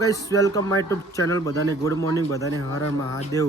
Guys, welcome my YouTube channel. બધાને good morning, બધાને હર હર મહાદેવ.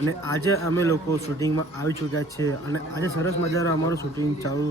અને આજે અમે લોકો શૂટિંગમાં આવી ચૂક્યા છે અને આજે સરસ મજાનું અમારું શૂટિંગ ચાલુ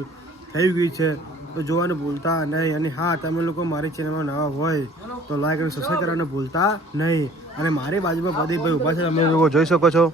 થઈ ગયું છે. તો જોવાનું ભૂલતા નહીં. અને હા, તમે લોકો મારી ચેનલમાં નવા હોય તો લાઈક અને સબસ્ક્રાઈબ કરવાનું ભૂલતા નહીં. અને મારી બાજુમાં પ્રદીપભાઈ ઊભા છે, તમે લોકો જોઈ શકો છો.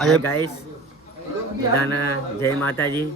આજે ગાઈસ બધાને જય માતાજી.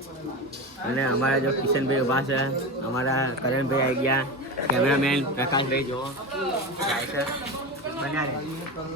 અને અમારા જો કિશનભાઈ ઉભા છે, અમારા કરણભાઈ આવી ગયા, કેમેરામેન પ્રકાશભાઈ જો જાય છે.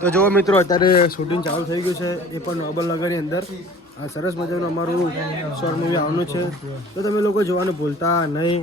તો જો મિત્રો, અત્યારે શૂટિંગ ચાલુ થઈ ગયું છે, એ પણ નોબલનગરની અંદર. આ સરસ મજાનું અમારું શોર્ટ મૂવી આવવાનું છે, તો તમે લોકો જોવાનું ભૂલતા નહીં.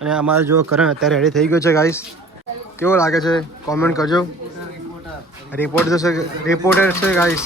અને અમારે જો કરણ અત્યારે રેડી થઈ ગયો છે ગાઈસ. કેવો લાગે છે કોમેન્ટ કરજો. રિપોર્ટર છે ગાઈસ.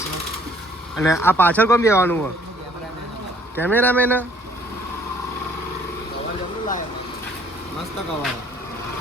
અને આ પાછળ કોણ બેવાનું હોય? કેમેરામેન.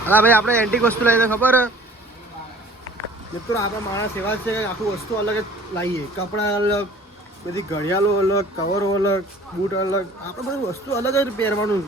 અલા ભાઈ, આપણે એન્ટિક વસ્તુ લાવીએ ખબર મિત્રો. આપણા માણસ એવા છે કે આખું વસ્તુ અલગ જ લાવીએ. કપડાં અલગ, બધી ઘડિયાળો અલગ, કવરો અલગ, બૂટ અલગ. આપણે બધું વસ્તુ અલગ જ પહેરવાનું,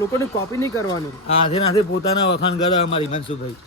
લોકોની કોપી નહીં કરવાની. હાથે નાથે પોતાના વખાણ કરે અમારી મનસુખભાઈ.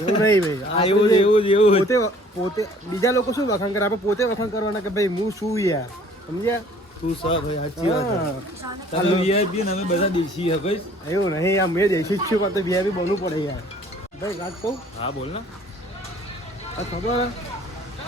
એવું નહીં ભાઈ, એવું પોતે પોતે બીજા લોકો શું વખાણ કરે, આપણે પોતે વખાણ કરવાના કે ભાઈ હું શું યાર, સમજ્યા? તું સર ભાઈ સાચી વાત છે. તમે વીઆઈપી ને અમે બધા દેશી હે ભાઈ. એવું નહીં, આ મેં દેશી જ છું, પણ તો વીઆઈપી બનવું પડે યાર. ભાઈ વાત કહું? હા બોલ ને. ખબર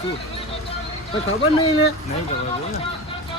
શું ખબર નહીં ને? નહીં ખબર બોલ ને.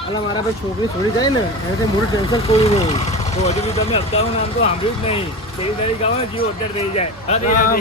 અલા મારા ભાઈ છોકરી છોડી જાય ને એનાથી મોટું ટેન્શન કોઈ નહીં. તો હજુ બી તમે હપ્તાનું નામ તો સાંભળ્યું જ નહીં. તેરી તારીખ આવે ને જીવ અડ્ડર થઈ જાય.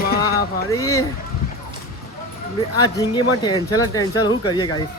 વાહ ફરી આ જિંદગીમાં ટેન્શન જ ટેન્શન શું કરીએ ગાઈસ?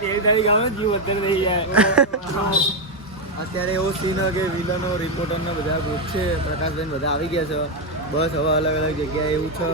તેરી તારીખ આવે ને જીવ અડ્ડર થઈ જાય. અત્યારે એવો સીન કે વિલનો રિપોર્ટર ને બધા ગ્રુપ છે, પ્રકાશભાઈ બધા આવી ગયા છે. બસ હવે અલગ અલગ જગ્યાએ એવું છે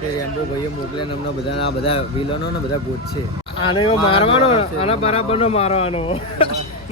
કે રેમ્બો ભાઈએ મોકલે ને અમને બધા બધા વિલનો ને બધા ગોત છે. આને એવો મારવાનો, આના બરાબર નો મારવાનો,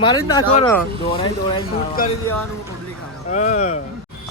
મારી જ નાખવાનો, દોડાઈ શૂટ કરી દેવાનું પબ્લિક.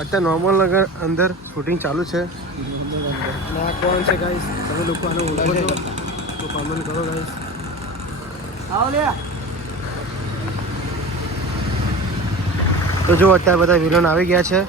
અત્યારે નોર્મલ નગર અંદર શૂટિંગ ચાલુ છે. આ કોણ છે ગાઈસ? તમે લોકો આને ઓળખો છો તો કોમેન્ટ કરો ગાઈસ. આવો લે. તો જો અત્યારે બધા વિલન આવી ગયા છે.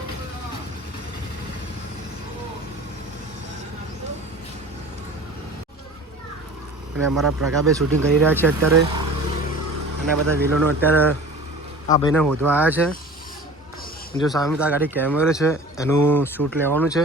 અને અમારા પ્રકાશભાઈ શૂટિંગ કરી રહ્યા છે અત્યારે. અને આ બધા વિલનો અત્યારે આ ભાઈને શોધવા આવ્યા છે. જો સામે ત્યાં ગાડી કેમેરો છે, એનું શૂટ લેવાનું છે.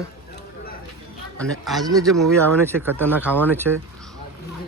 અને આજની જે મૂવી આવવાની છે ખતરનાક આવવાની છે,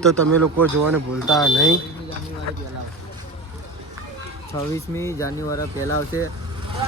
તો તમે લોકો જોવાને ભૂલતા નહીં. 26મી જાન્યુઆરી પહેલાં આવશે.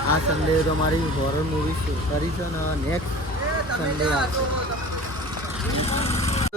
આ સન્ડે તો મારી હોરર મૂવી કરી છે ને નેક્સ્ટ સન્ડે આવશે.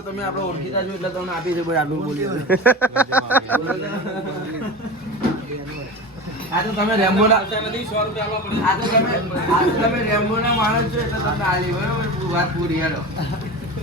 તમે આપણે ઓળખીતા છો એટલે તમને આપી છે ભાઈ આટલું બોલીએ. આ તો તમે રેમ્બોના નથી 100 રૂપિયા આપવા પડે. આ તો તમે રેમ્બોના માણસ છો એટલે તમને આલી બરાબર વાત પૂરી હેડો.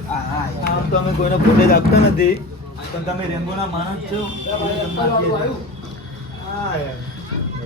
હા તો અમે કોઈને ફોટે રાખતા નથી, પણ તમે રેમ્બોના માણસ છો.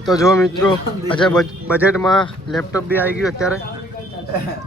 તો જો મિત્રો, આજે બજેટમાં લેપટોપ બી આવી ગયું અત્યારે.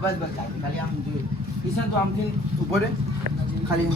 બસ ખાલી આમ જોઈ કિશન તો આમથી ઉભો રહે ખાલી,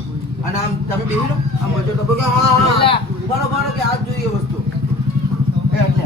અને આમ તમે બેસી લો આમ મજો તો કે હા બરોબર કે આજ જોઈએ વસ્તુ એટલે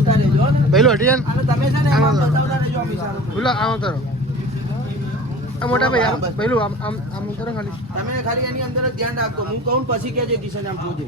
ઉતારે જો ને પહેલો હટી જાય અને તમે છે ને આમ બતાવતા રહેજો આમ ઈશારો બોલા. આવો તારો આ મોટા ભાઈ પહેલું આમ આમ આમ ઉતારો ખાલી. તમે ખાલી એની અંદર જ ધ્યાન રાખો. હું કહું પછી કહેજે કિશન આમ જોજે.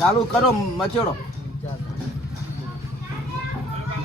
ચાલુ કરો મચોડો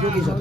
જો કિશન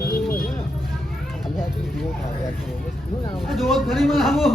જો ઘણી માં આવો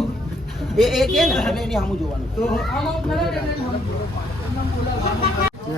એ કે ને એટલે એની સામું જોવાનું.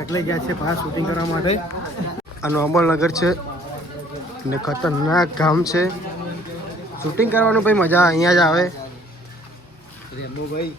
એકલે ગયા છે પાસ શૂટિંગ કરવા માટે. આ નોબલનગર છે ને ખતરનાક ગામ છે. શૂટિંગ કરવાનું ભાઈ મજા અહીંયા જ આવે. રેમ્બો ભાઈ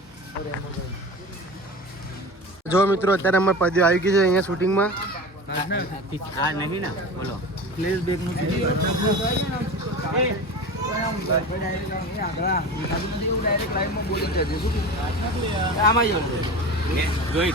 જો મિત્રો, અત્યારે અમારે પદ્ય આવી ગઈ છે અહીંયા શૂટિંગમાં. આ નહીં ને બોલો. પ્લેસ બેક નું જોઈ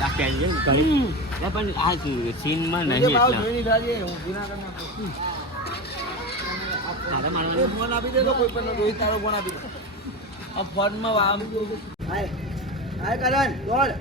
પણ આ સીનમાં નહીં એટલે ફોન આપી દે તો કોઈ પણ રોહિત તારો ફોન આપી દે. આ ફોનમાં આમ હાય હાય કરણ બોલ.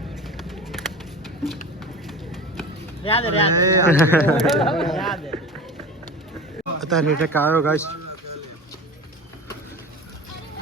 અત્યારે રેટે કાઢો ગાઈસ.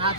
આ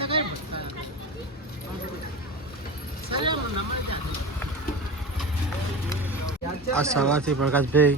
સવારથી પ્રકાશભાઈ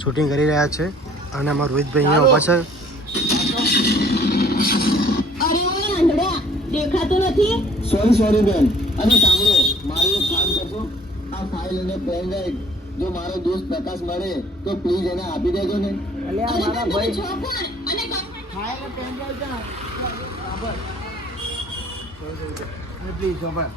શૂટિંગ કરી રહ્યા છે અને અમારા રોહિતભાઈ અહીંયા ઊભા છે. અરે ઓય આંધળા દેખાતું નથી. સોરી બેન. અને સાંભળો, મારું એક કામ કરજો. આ ફાઇલ અને પેન ડ્રાઈવ જો મારો દોસ્ત પ્રકાશ મળે તો પ્લીઝ એને આપી દેજો ને. અરે પણ તમે છો કોણ અને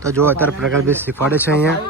તો જો અત્યારે પ્રકાશભાઈ શીખવાડે છે અહીંયા.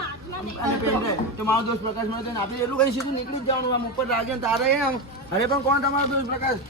અને પેનડ્રાઈવ તો મારો દોસ્ત પ્રકાશ મળે તો આપણે એટલું કઈ સીધું નીકળી જ જવાનું. આમ ઉપર લાગે ને તારે આમ અરે પણ કોણ તમારો દોસ્ત પ્રકાશ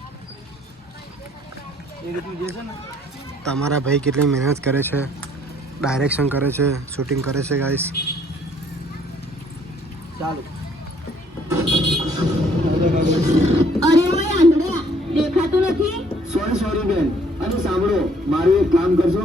એ રીતનું જે છે ને. તમારા ભાઈ કેટલી મહેનત કરે છે, ડાયરેક્શન કરે છે, શૂટિંગ કરે છે ગાઈસ. ચાલો અરે ઓય આંધળા દેખાતું નથી. સોરી બેન. અને સાંભળો, મારું એક કામ કરજો.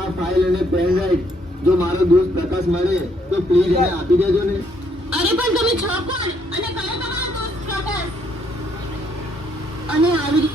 આ ફાઇલ અને પેન ડ્રાઈવ જો મારો દોસ્ત પ્રકાશ મળે તો પ્લીઝ એને આપી દેજો ને. અરે પણ તમે છો કોણ અને કયો તમારો દોસ્ત પ્રકાશ અને આવી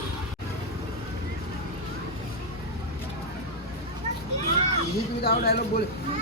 ડાયલોગ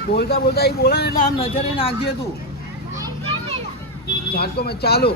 બોલતા બોલતા એ બોલા ને એટલે આમ નજરે નાખજે તું. ચાલતો મેં ચાલો.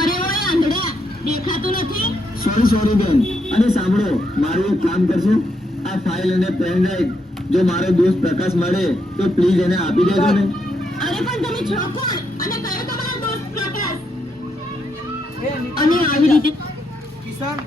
અરે ઓય આંધળા દેખાતું નથી. સોરી બેન. અને સાંભળો, મારું એક કામ કરજો. આ ફાઇલ અને પેન ડ્રાઈવ જો મારો દોસ્ત પ્રકાશ મળે તો પ્લીઝ એને આપી દેજો ને. અરે પણ તમે છો કોણ અને કયો તમારો દોસ્ત પ્રકાશ એ અને આવી રીતે કિશન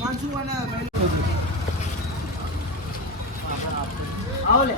માનસુ અને આવો લે.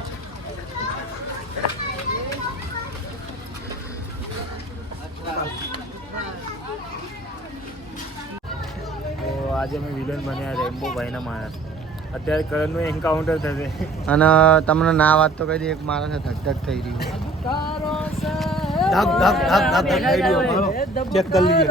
તો આજે અમે વિલન બન્યા રેમ્બો ભાઈના માણસ. અત્યારે કરણનું એન્કાઉન્ટર થશે અને તમને ના વાત તો કહી દે, એક માણસ ધક ધક થઈ રહ્યું. ધક ધક ધક ધક ધક થઈ રહ્યો મારો. ચેક કરી લઈએ.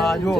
હા, જો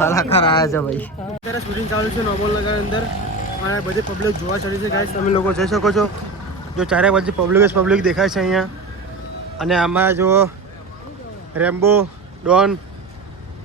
કલાકાર આવ્યા છે ભાઈ. અત્યારે શૂટિંગ ચાલુ છે નોબલ નગર અંદર અને બધી પબ્લિક જોવા ચડી છે ગાઈસ. તમે લોકો જોઈ શકો છો. જો ચારે બાજુ પબ્લિક દેખાય છે અહીંયા. અને આમાં જો રેમ્બો ડોન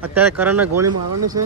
અત્યારે કરણને ગોળી મારવાની છે.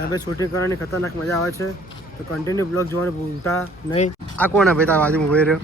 હવે શૂટિંગ કરવાની ખતરનાક મજા આવે છે. તો કન્ટિન્યુ બ્લોગ જોવાનું ભૂલતા નહીં. આ કોણ હે ભાઈ તારા બાજુ ઉભો રહ્યો?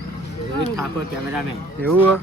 રોહિત ઠાકોર કેમેરામેન. એવું હે?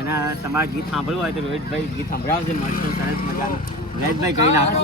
એના તમારે ગીત સાંભળવું હોય તો રોહિતભાઈ ગીત સંભળાવશે મસ્ત સરસ મજાનું. રોહિતભાઈ કહી નાખો.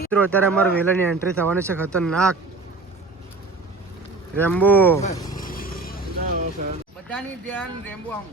મિત્રો અત્યારે અમારા વેલાની એન્ટ્રી થવાની છે ખતરનાક. રેમ્બો બધાની ધ્યાન રેમ્બો આમ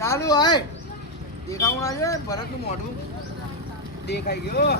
ચાલુ હોય. દેખાવું ના જોઈએ. ભરતનું મોઢું દેખાઈ ગયો.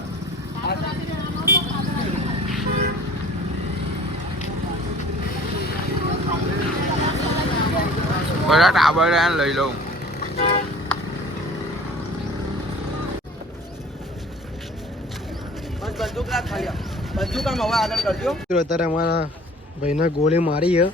બધા ટાબર લઈ લઉં. બસ બંદૂક રાખ ખાલી. બંદૂક આમ હવે આગળ કરજો. મિત્રો અત્યારે અમારા ભાઈને ગોળી મારી છે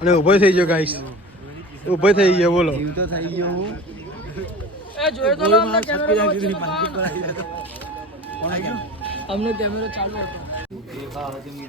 અને ઊભો થઈ ગયો ગાઈસ. ઊભો થઈ ગયો બોલો.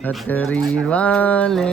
છતરી વાલે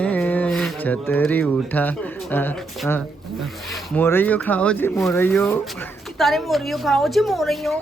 છતરી ઉઠા મોરૈયો ખાવો છે મોરૈયો. તારે મોરિયો ખાવો છે મોરિયો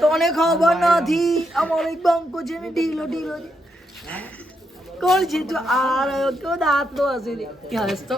તને ખબર નથી અમારો એક બંકો છે ને ઢીલો ઢીલો છે. કોણ છે જો આ રહ્યો તો દાંત તો હશે ને યાર તો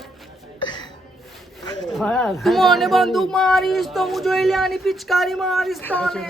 તું મને બંદૂક મારીશ તો હું જોઈ લે આની પિચકારી મારીશ તને.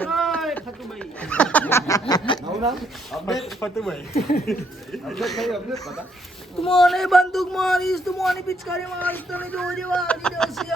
તું મને બંદૂક મારીશ તું મને પિચકારી મારીશ તને જોજે વાગી જશે.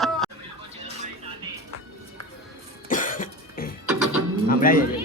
સંભળાઈ જશે.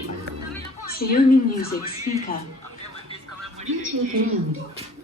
Streaming music speaker. Bluetooth mode.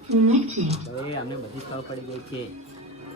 Connected. હવે અમને બધી ખબર પડી ગઈ છે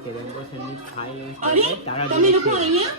કે રેમ્બો સરની ફાઇલ અરે તમે લોકો અહીંયા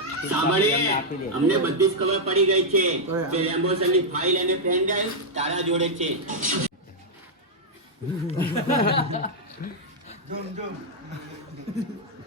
અમને બધી જ ખબર પડી ગઈ છે કે રેમ્બો સરની ફાઇલ અને પેન ડ્રાઈવ તારા જોડે છે.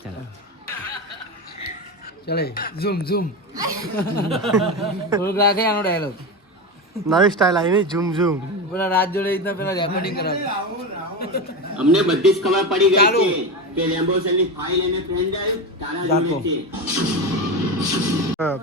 ચાલો ચલે ઝૂમ ઝૂમ થોડુંક રાખે આનો ડાયલોગ નવી સ્ટાઇલ આવી નહીં ઝૂમ ઝૂમ. પેલા રાત જોડે રીતના પેલા રેકોર્ડિંગ કરાવે અમને બધી જ ખબર પડી ગઈ છે કે રેમ્બો સરની ફાઇલ અને પેન ડ્રાઈવ તારા જોડે છે.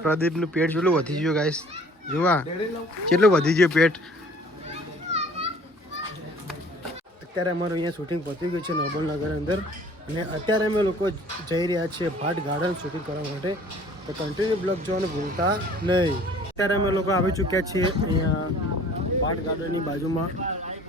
પ્રદીપનું પેટ કેટલું વધી ગયું ગાઈસ, જોવા કેટલું વધી ગયું પેટ. અત્યારે અમારું અહીંયા શૂટિંગ પતી ગયું છે નોબલનગર અંદર, અને અત્યારે અમે લોકો જઈ રહ્યા છીએ ભાટ ગાર્ડન શૂટિંગ કરવા માટે. તો કન્ટિન્યુ બ્લોગ જોવાનું ભૂલતા નહીં. અત્યારે અમે લોકો આવી ચૂક્યા છીએ અહીંયા ભાટ ગાર્ડનની બાજુમાં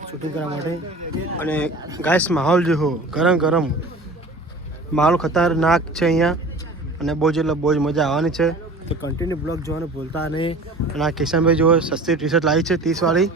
શૂટિંગ કરવા માટે. અને ગાઈસ માહોલ જો હો ગરમ ગરમ માહોલ ખતરનાક છે અહીંયા, અને બહુ જ એટલે બહુ જ મજા આવવાની છે. તો કન્ટિન્યુ બ્લોગ જોવાનું ભૂલતા નહીં. અને આ કિશનભાઈ જો સસ્તી ટી શર્ટ લાવી છે 30 વાળી,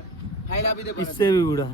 इससे भी बुरा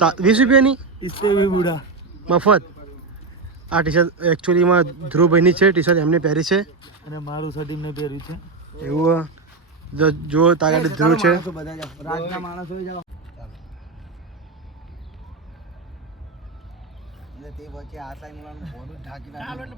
20 રૂપિયાની इससे भी बुरा મફત. આ ટી શર્ટ એકચ્યુઅલીમાં ધ્રુવભાઈની છે, ટી શર્ટ એમને પહેરી છે. અને મારું સટીમ ને પહેર્યું છે એવું જો તાગાડી ધ્રુવ છે. બધા જાઓ રાતના માણસો જાઓ અને તે પછી આ સાઈડ માં મોઢું ઢાંકી નાખ્યું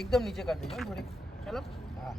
એકદમ નીચે કરી દેજો થોડી ચલો હા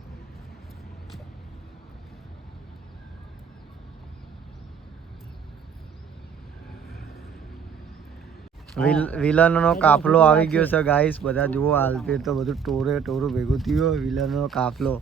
વિલનનો કાફલો આવી ગયો છે ગાઈસ, બધા જુઓ હાલતે તો બધું ટોરું ભેગું થયું. વિલનનો કાફલો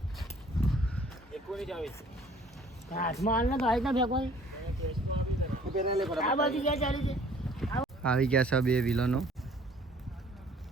આવી ગયા છે બે વિલનો.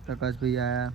પ્રકાશભાઈ આયા,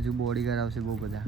હજુ બોડીગાર્ડ આવશે બહુ બધા.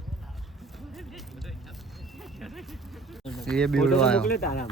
એ બેવડો આવ્યો,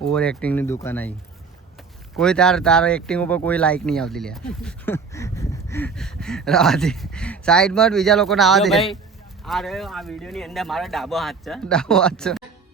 ઓવર એક્ટિંગ ની દુકાન આવી. કોઈ તારા એક્ટિંગ ઉપર કોઈ લાઈક નહીં આવતી લ્યા. રાવાથી સાઈડમાં બીજા લોકોને આવા દે. આ વિડીયોની અંદર મારો ડાબો હાથ છે. ડાબો વાત છે.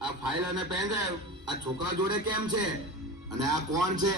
આ ફાઇલ અને પેન ડ્રાઈવ આ છોકરા જોડે કેમ છે અને આ કોણ છે?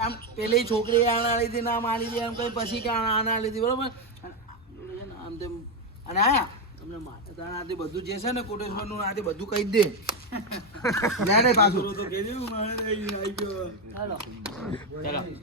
આમ પેલી છોકરી આના લીધી નામ આ લીધી એમ કઈ પછી કે આના લીધી બરોબર આમ તેમ અને આયા તમને માથે તો આનાથી બધું જે છે ને કોટેશ્વરનું આથી બધું કહી દે લેડે પાછું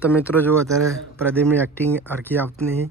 તો મિત્રો જુઓ અત્યારે પ્રદીપની એક્ટિંગ હરખી આવતી નહીં.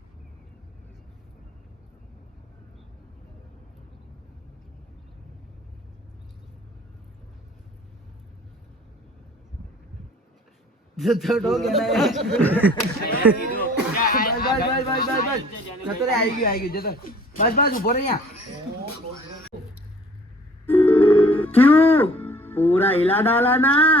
પૂરા હિલા ડાલા ના.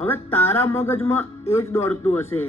હવે તારા મગજમાં એ જ દોડતું હશે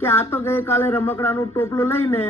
કે આ તો ગઈકાલે રમકડાનું ટોપલું લઈને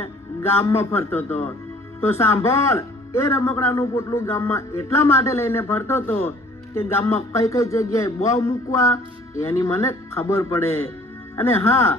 ગામમાં ફરતો હતો. તો સાંભળ, એ રમકડાનું પોટલું ગામમાં એટલા માટે લઈને ફરતો હતો કે ગામમાં કઈ કઈ જગ્યાએ બોમ્બ મૂકવા એની મને ખબર પડે. અને હા,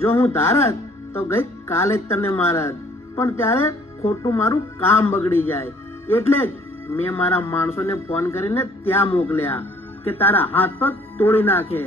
જો હું ધારત તો ગઈ કાલે જ તને મારત, પણ ત્યારે ખોટું મારું કામ બગડી જાય. એટલે જ મેં મારા માણસોને ફોન કરીને ત્યાં મોકલ્યા કે તારા હાથ પગ તોડી નાખે.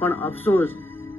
પણ અફસોસ,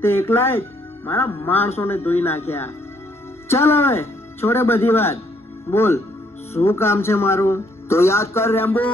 તે એકલાએ જ મારા માણસોને ધોઈ નાખ્યા. ચાલ હવે છોડે બધી વાત, બોલ શું કામ છે મારું? તો યાદ કર રેમ્બો,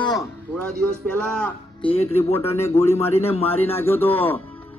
થોડા દિવસ પહેલા તે એક રિપોર્ટરને ગોળી મારીને મારી નાખ્યો તો,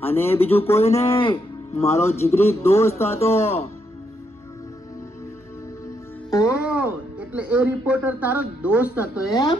અને બીજું કોઈ નહીં, મારો જીગરી દોસ્ત હતો. ઓ એટલે એ રિપોર્ટર તારો દોસ્ત હતો એમ?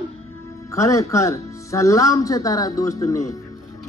ખરેખર સલામ છે તારા દોસ્તને.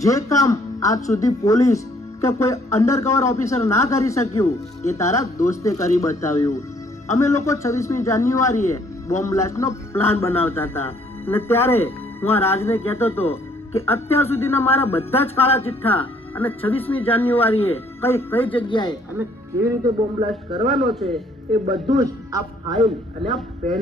જે કામ આજ સુધી પોલીસ કે કોઈ અંડરકવર ઓફિસર ના કરી શક્યું એ તારા દોસ્તે કરી બતાવ્યું. અમે લોકો 26મી જાન્યુઆરીએ બોમ્બ બ્લાસ્ટનો પ્લાન બનાવતા હતા, અને ત્યારે હું આ રાજને કહેતો હતો કે અત્યાર સુધીના મારા બધા જ કાળા ચિઠ્ઠા અને 26મી જાન્યુઆરીએ કઈ જગ્યાએ અને કેવી રીતે બોમ્બ બ્લાસ્ટ કરવાનો છે એ બધું જ આ ફાઇલ અને આ પેન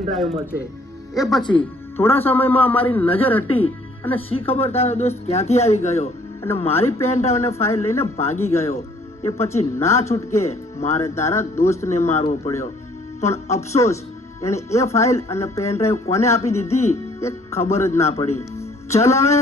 ડ્રાઈવમાં છે. એ પછી થોડા સમયમાં અમારી નજર હટી અને શી ખબર તારો દોસ્ત ક્યાંથી આવી ગયો અને મારી પેન ડ્રાઈવ અને ફાઇલ લઈને ભાગી ગયો. એ પછી ના છૂટકે મારે તારા દોસ્તને મારવો પડ્યો. પણ અફસોસ, એને એ ફાઇલ અને પેન ડ્રાઈવ કોને આપી દીધી એ ખબર જ ના પડી. ચલ હવે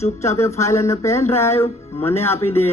ચૂપચાપ એ ફાઇલ અને પેન ડ્રાઈવ મને આપી દે,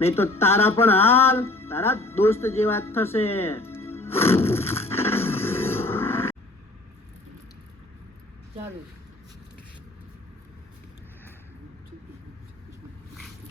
નહીં તો તારા પણ હાલ તારા દોસ્ત જેવા જ થશે.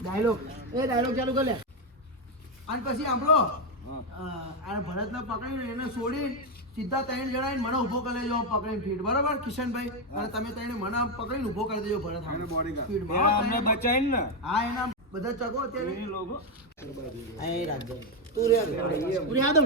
ડાયલોગ ચાલુ કર લે. અને પછી આપણો આ ભરતને પકડીને એને છોડી સીધા 3 જણા મને ઉભો કરી લેજો પકડીને ફીટ, બરાબર કિશનભાઈ? અને તમે 3 મને આમ પકડીને ઉભો કરી દેજો ભરત ફીટમાં. હા, એના બધા ચકો અત્યારે લોગો અહીં રાખજો. તું રે પૂરી આદમ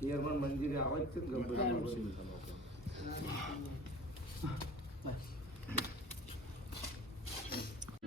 ચેરમેન મંજીરે આવે છે ને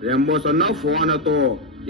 રેમ્બો સરનો ફોન હતો,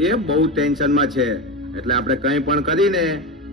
એ બહુ ટેન્શનમાં છે, એટલે આપણે કંઈ પણ કરીને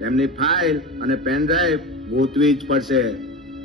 એમની ફાઇલ અને પેન ડ્રાઈવ ગોતવી જ પડશે.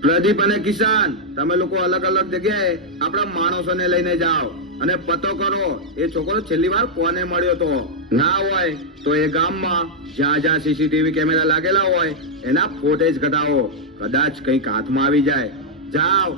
પ્રદીપ અને કિશન, તમે લોકો અલગ અલગ જગ્યાએ આપણા માણસોને લઈને જાઓ અને પતો કરો એ છોકરો છેલ્લી વાર કોને મળ્યો તો. ના હોય તો એ ગામમાં જ્યાં જ્યાં સીસીટીવી કેમેરા લાગેલા હોય એના ફોટેજ કઢાવો, કદાચ કંઈક હાથમાં આવી જાય. જાઓ.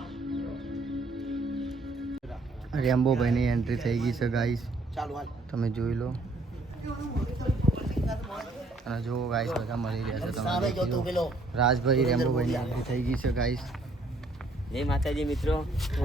રેમ્બો ભાઈની એન્ટ્રી થઈ ગઈ છે ગાઈસ, તમે જોઈ લો. અને જો ગાઈસ બધા મળી રહ્યા છે, તમે દેખી લો. રાજભાઈ રેમ્બો ભાઈની એન્ટ્રી થઈ ગઈ છે ગાઈસ. જય માતાજી મિત્રો,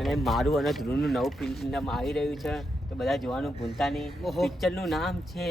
અને મારું અને ધ્રુવનું નવું ફિલ્મ આવી રહ્યું છે, તો બધા જોવાનું ભૂલતા નહીં. પિક્ચરનું નામ છે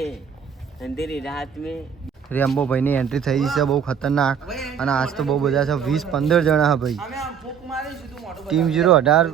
અંધેરી રાત મેં. રેમ્બો ભાઈની એન્ટ્રી થઈ ગઈ છે, બહુ ખતરનાક. અને આજ તો બહુ બધા છે, 20-15 જણા હા ભાઈ. ટીમ 018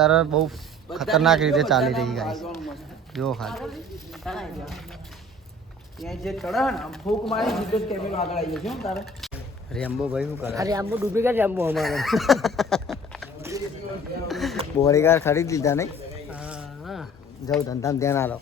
તારા બહુ ખતરનાક રીતે ચાલી રહી ગાઈસ. જો ખાલી ત્યાં જે ચડે ને આમ ફૂંક મારી સીધો જ કેબિન આગળ આવી જશે તારે. રેમ્બો ભાઈ શું કરે? અરે આંબો ડુપ્લિકેટ આંબો અમારો. બોડીગાર્ડ ખરીદી દીધા નહીં? હા, જાઉં ધંધામાં ધ્યાન આલો.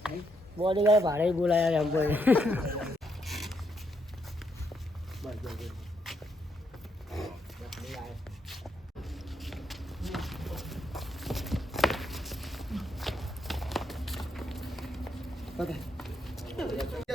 બોડીગાર્ડ ભાડે બોલાયા આંબો.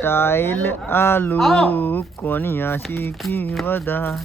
સ્ટાઇલ આલુ કોની આશિકી વધાર.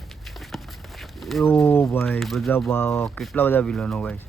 ઓ ભાઈ બધા કેટલા બધા વિલનો ભાઈ.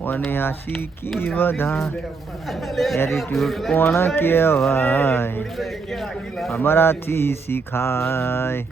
કોની આશિકી વધાર, એટીટ્યુડ કોણ કહેવાય, અમારાથી શીખાય.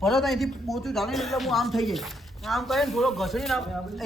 ભરત અહીંથી પોતું ઢાલે એટલે હું આમ થઈ જઈશ. આમ કરે ને થોડો ઘસડીને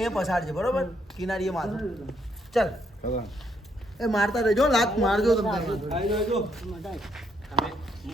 એ પછાડજે, બરોબર? કિનારીએ મારજો. ચાલ એ મારતા રહેજો, લાત મારજો તમે. હું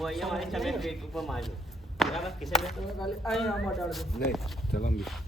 અહીંયા મારી તમે પેટ ઉપર મારજો, બરાબર કિશનભાઈ?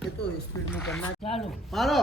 એ તો સ્પીડમાં કરના. ચાલો મારો.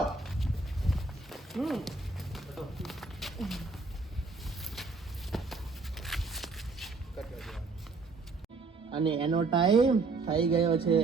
અને એનો ટાઈમ થઈ ગયો છે.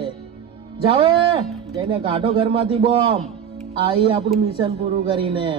જાઓ જઈને કાઢો ઘરમાંથી બોમ્બ. આવી આપણું મિશન પૂરું કરીને.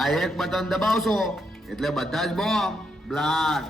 આ એક બટન દબાવશો એટલે બધા જ બોમ્બ બ્લાસ્ટ.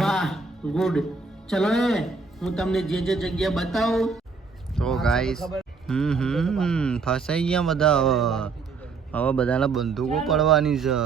વાહ, ગુડ. ચલો હું તમને જે જે જગ્યા બતાવું. તો ગાઈસ ફસાઈ ગયા બધા. હવે બધાના બંદૂકો પડવાની છે.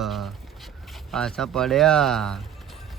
પાછા પડ્યા,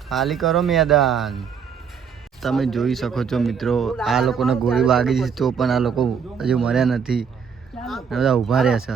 ખાલી કરો મેદાન. તમે જોઈ શકો છો મિત્રો, આ લોકોને ગોળી વાગી છે તો પણ આ લોકો હજુ મર્યા નથી, બધા ઊભા રહ્યા છે.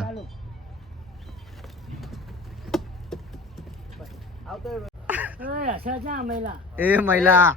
એ મહિલા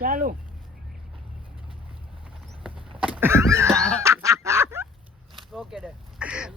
ચાલો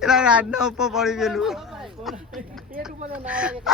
એના રાડના ઉપર પડી ગયેલું.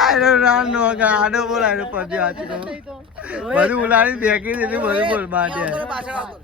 આનો રાડ નો આડો બોલાય પછી બધું ઉલાડી બેકી દીધી, બધું બોલ બાંધ્યા.